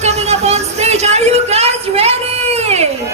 coming up on stage. Are you guys ready?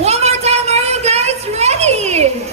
One more time, are you guys ready?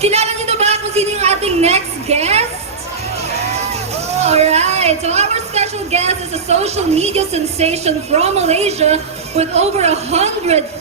Kilala niyo na ba kung sino yung ating next guest? Alright, so our special guest is a social media sensation from Malaysia with over 100,000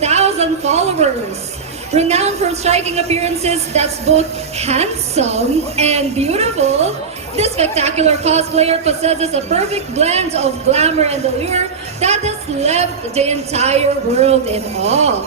followers. Renowned for striking appearances that's both handsome and beautiful, this spectacular cosplayer possesses a perfect blend of glamour and allure that has left the entire world in awe.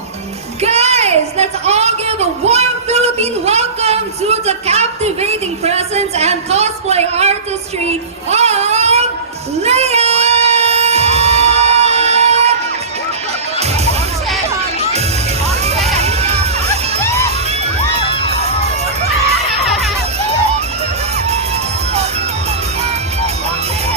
Guys, let's all give a warm Philippine welcome to the captivating presence and cosplay artistry of Leah!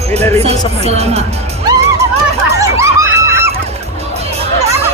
Salamat.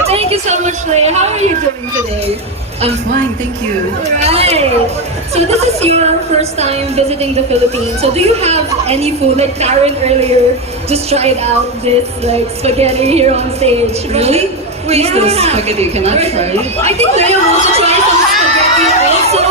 Thank you so much, Leia. How are you doing today? I'm fine, thank you. Alright. So this is your first time visiting the Philippines. So do you have any food, like Karen earlier just tried out this like spaghetti here on stage? Really? Where is the Yeah. spaghetti? Can I try it? I think Leia wants to try some spaghetti also.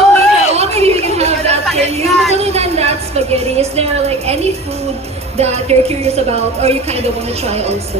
Maybe we can have that for you. But other than that spaghetti, is there like any food that you're curious about or you kind of want to try also?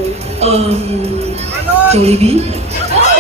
Jollibee? Oh,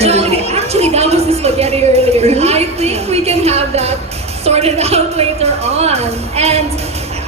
Jollibee. Actually, that was the spaghetti earlier. Really? I think we can have that sorted out later on. And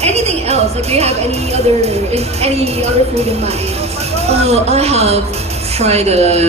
anything else? Like, do you have any other food in mind? I have tried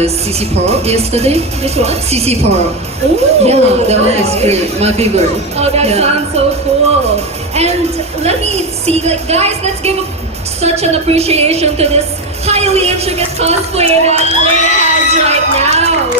CC pork yesterday. This one? CC pork. Oh, Yeah, that one is great. My favorite. Oh, that Yeah. sounds so cool. And let me see, like, guys, let's give such an appreciation to this highly intricate cosplay that Leia has right now.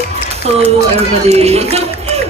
Hello, everybody.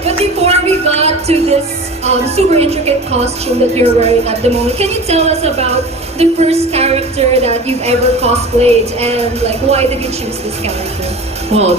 But before we got to this super intricate costume that you're wearing at the moment, can you tell us about the first character that you've ever cosplayed and like why did you choose this character? Well,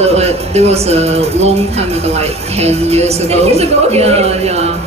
there was a long time ago, like 10 years ago. 10 years ago? Okay. Yeah.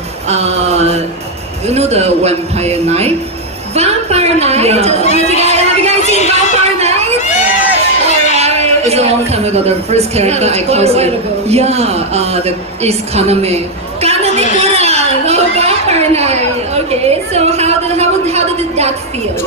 You know the Vampire Night? Vampire Night? Yeah. Have you guys seen Vampire Night? Alright. It's a long time ago. The first character Yeah, I it's quite a while cosplayed. ago. Yeah, is Kaname. Kaname Kuran! Oh, Vampire Night! Okay, so how did that feel?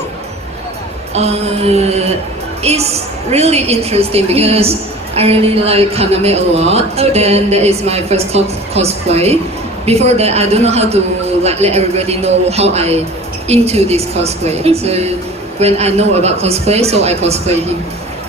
It's really interesting because I really like Kaname a lot. Okay. Then that is my first cosplay. Before that, I don't know how to like let everybody know how I into this cosplay. So when I know about cosplay, so I cosplay him.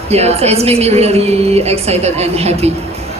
Yeah, That it's sounds made me great. really excited and happy.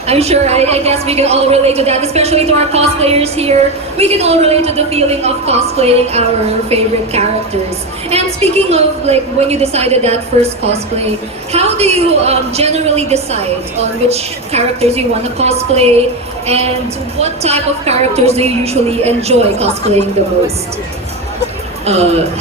I'm sure, I guess we can all relate to that, especially to our cosplayers here. We can all relate to the feeling of cosplaying our favorite characters. And speaking of like when you decided that first cosplay, how do you generally decide on which characters you want to cosplay and what type of characters do you usually enjoy cosplaying the most?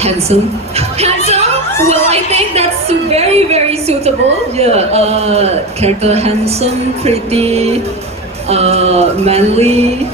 Handsome. Handsome? Well, I think that's very, very suitable. Yeah, character handsome, pretty, manly,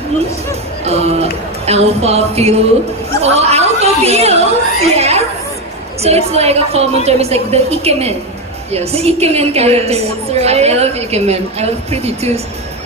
alpha feel. Oh, alpha feels, yes. So it's like a common term, it's like the ikemen. Yes. The ikemen characters, Yes. right? I love ikemen. I love pretty too.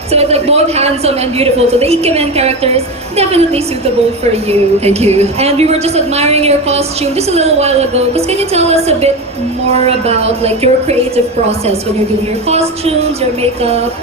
So it's like both handsome and beautiful. So the ikemen characters, definitely suitable for you. Thank you. And we were just admiring your costume just a little while ago. Because can you tell us a bit more about like your creative process when you're doing your costumes, your makeup,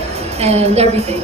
and everything?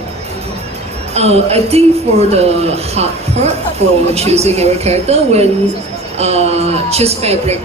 I think for the hard part for choosing our character when choose fabric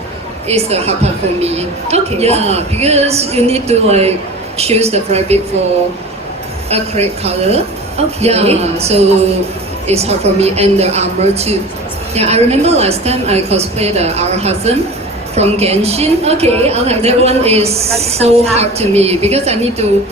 is the hard part for me. Okay. Yeah, because you need to like choose the fabric for a correct color. Okay. Yeah, so it's hard for me and the armor too. Yeah, I remember last time I cosplayed our husband from Genshin. Okay, I'll have That one is so hard to me because I need to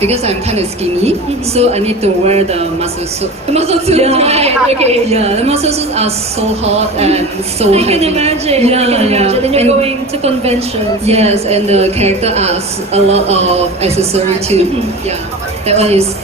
because I'm kind of skinny, so I need to wear the muscle suit. The muscle suit, right? Okay. Yeah, the muscle suits are so hot and so I heavy. can imagine. Yeah, I can imagine. And you're And- going to conventions. Yes, and the character has a lot of accessory too. Yeah, that one is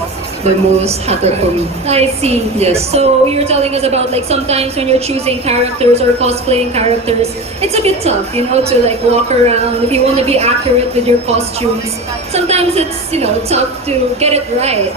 the most harder for me. I see. Yes. So you're telling us about like sometimes when you're choosing characters or cosplaying characters, it's a bit tough, to like walk around if you want to be accurate with your costumes. Sometimes it's tough to get it right.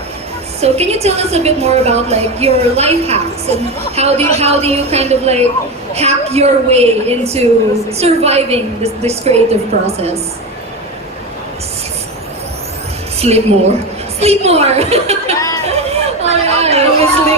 So can you tell us a bit more about like your life hacks and how do you kind of like hack your way into surviving this creative process? Sleep more. Sleep more. Honestly,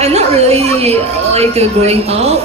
I'm not really like to going out.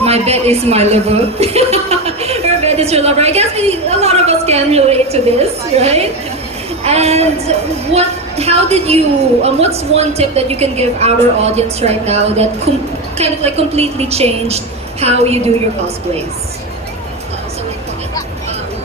My bed is my lover. Your bed is your lover. I guess a lot of us can relate to this, right? And what's one tip that you can give our audience right now that kind of like completely changed how you do your cosplays?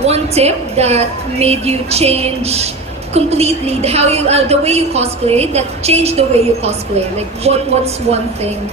One tip that made you change completely the way you cosplay, that changed the way you cosplay. Like what's one thing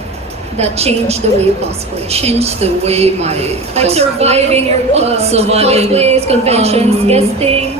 that changed the way you cosplay? Changed the way my Like surviving your Surviving, cosplays, conventions, guesting.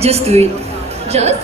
Just do it.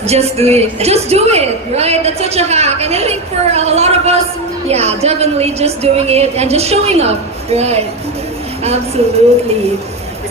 Just do it. Just do it, right? That's such a hack. And I think for a lot of us, yeah, definitely just doing it and just showing up, right? Absolutely.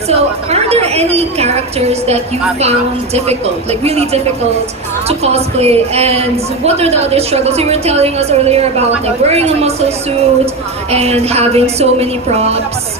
So, are there any characters that you found difficult, like really difficult to cosplay? And what are the other struggles? You were telling us earlier about like wearing a muscle suit and having so many props.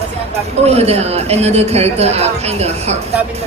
Another character kind of hard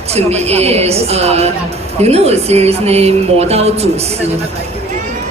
to me is a series named 魔刀祖师.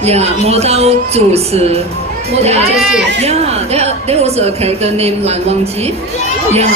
Yeah, 魔刀祖师. Yeah, there was a character named 蓝忘机. Yeah.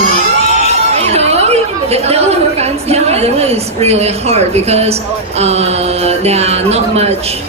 That one is really hard because there are not much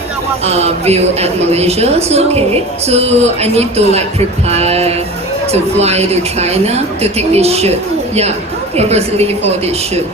view at Malaysia, so I need to like prepare to fly to China to take this shoot. Yeah, purposely for this shoot.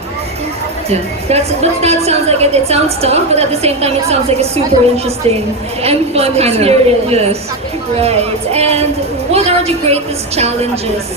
Yeah. That sounds like it sounds tough, but at the same time it sounds like a super interesting and fun experience. Yes. Right. And what are the greatest challenges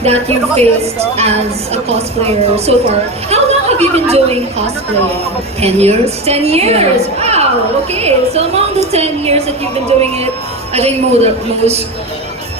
that you faced as a cosplayer so far? How long have you been doing cosplay? 10 years. 10 years. Yeah. Wow. Okay. So among the 10 years that you've been doing it, I think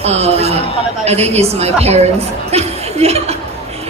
I think it's my parents. Yeah.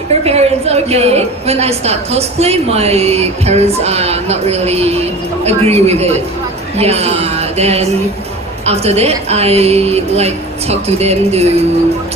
Her parents, okay. Yeah. When I start cosplay, my parents are not really agree with it. Yeah. Then after that, I like talk to them to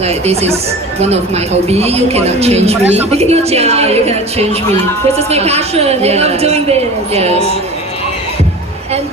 like this is one of my hobby. You cannot change me. You cannot change me. You cannot change me. This is my passion. I love doing this. Yes. And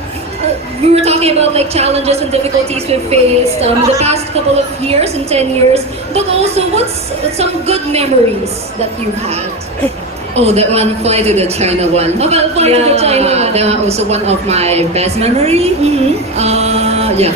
we were talking about like challenges and difficulties we've faced the past couple of years and 10 years, but also what's some good memories that you've had? Oh, that one, fly to the China one. About fly to the China one. That one also one of my best memory. Yeah.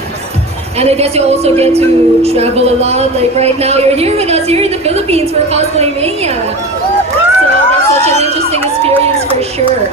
And I guess you also get to travel a lot. Like right now, you're here with us here in the Philippines for Cosplay Mania. So that's such an interesting experience for sure.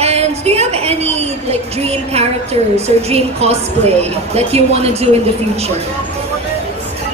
And do you have any like dream characters or dream cosplay that you want to do in the future?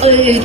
I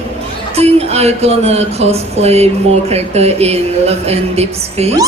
think I'm gonna cosplay more character in Love and Deep Space.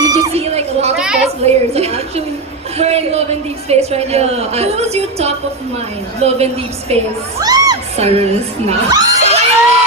Did you see like a lot of cosplayers are actually wearing Love and Deep Space right now? Yeah, Who's your top of mind? Love and Deep Space. Cyrus now. Cyrus,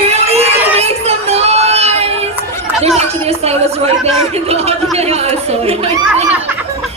girlie, make some noise! There's actually a Cyrus right there in the audience. Yeah, I saw it.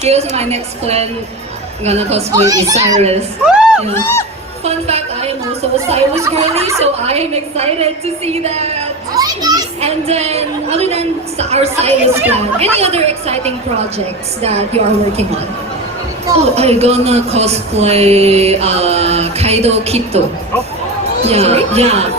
Here's my next plan. Gonna cosplay is Cyrus. Yeah. Fun fact, I am also a Cyrus girlie, so I am excited to see that. And then, other than our Cyrus plan, any other exciting projects that you are working on? Oh, I'm gonna cosplay Kaido Kito.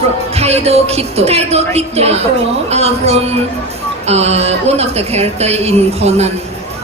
From Kaido Kito. Kaido Kito From one of the character in Conan.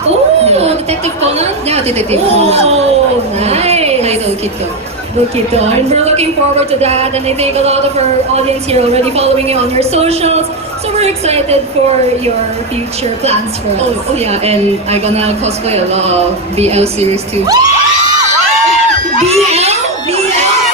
Oh, Detective Conan? Yeah, Detective Conan. Conan. Oh, nice. Kaido Kito. Bukito. And we're looking forward to that. And I think a lot of our audience here already following you on your socials. So we're excited for your future plans for us. Oh yeah, and I gonna cosplay a lot of BL series too. BL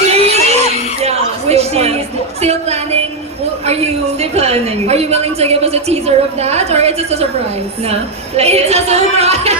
series? Yeah, Which is still planning. Well, Are you still planning. Are you willing to give us a teaser of that, or it's just a surprise? No. It's a surprise.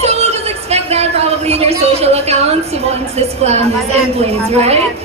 So we'll just expect that probably in your social accounts once this plan is in place, right?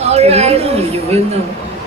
All right. You will know.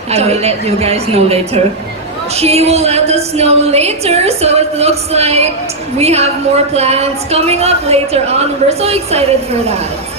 I Sorry? will let you guys know later. She will let us know later, so it looks like we have more plans coming up later on. We're so excited for that.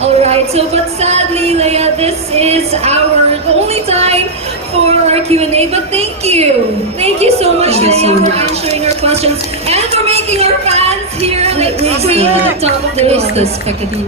Alright, so but sadly, Leia, this is our only time for our Q&A, but thank you. Thank you so much, Thank you Leia, so for much. answering our questions and for making our fans here like Where's scream at the top of their Where's the lungs. spaghetti?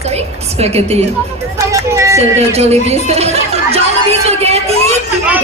Sorry? Spaghetti. So the Jollibees. Jollibee spaghetti!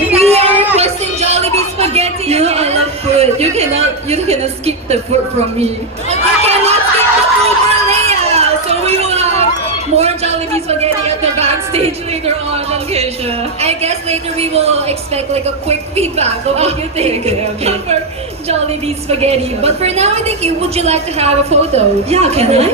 We are requesting Jollibee spaghetti! You know I love food. You cannot skip the food from me. I cannot skip the food for Leia! So we will have more Jollibee spaghetti at the backstage later on. Okay, sure. I guess later we will expect like a quick feedback of what you think Okay. for Jollibee spaghetti. But for now, I think would you like to have a photo? Yeah, can I?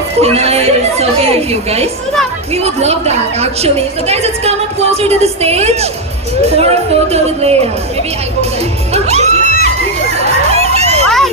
Of course. Can I selfie with you guys? We would love that actually. So guys, let's come up closer to the stage for a photo with Leia. Maybe I go there. Ay!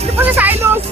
Hindi pa siya sa ilos!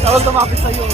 Tapos lumapit sa'yo.